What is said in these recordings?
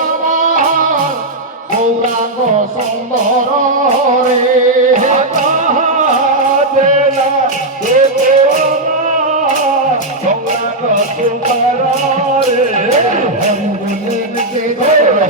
আমার গৌরাঙ্গ সুন্দর রে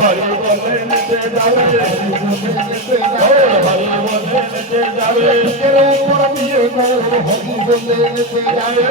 হরি বলে নিতে যাবে হরি বলে নিতে যাবে উপর দিয়ে হরি বলে নিতে যাবে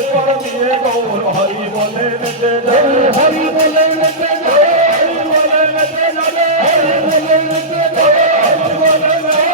উপর দিয়ে গৌর হরি বলে নিতে যাবে হরি বলে নিতে যাবে হরি বলে নিতে যাবে হরি বলে নিতে যাবে হরি বলে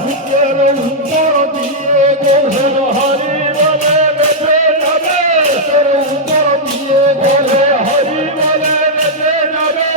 বুকের উপর দিয়ে গৌর হরি বলে নিতে যাবে উপর দিয়ে গৌর হরি বলে নিতে যাবে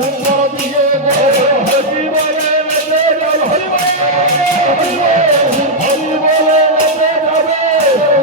উপর দিয়ে গৌর হরি বলে নিতে যাবে হরি বলে নিতে যাবে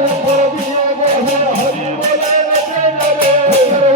উপর দিয়ে গৌর হরি বলে নিতে যাবে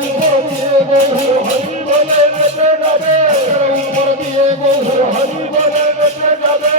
উপর দিয়ে গৌর হরি বলে নিতে যাবে উপর দিয়ে গৌর হরি বলে নিতে যাবে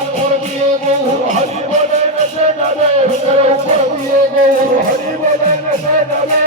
উপর দিয়ে গৌর হরি বলে নিতে যাবে উপর দিয়ে গৌর হরি বলে নিতে যাবে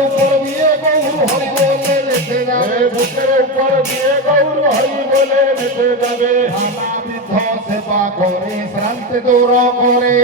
উপর দিয়ে গৌর হরি বলে নিতে যাবে বুকের উপর দিয়ে গৌর হরি বলে নিতে যাবে নানাবিধ সেবা করে শ্রান্তি দূর করে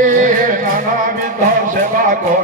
নানাবিধ সেবা করে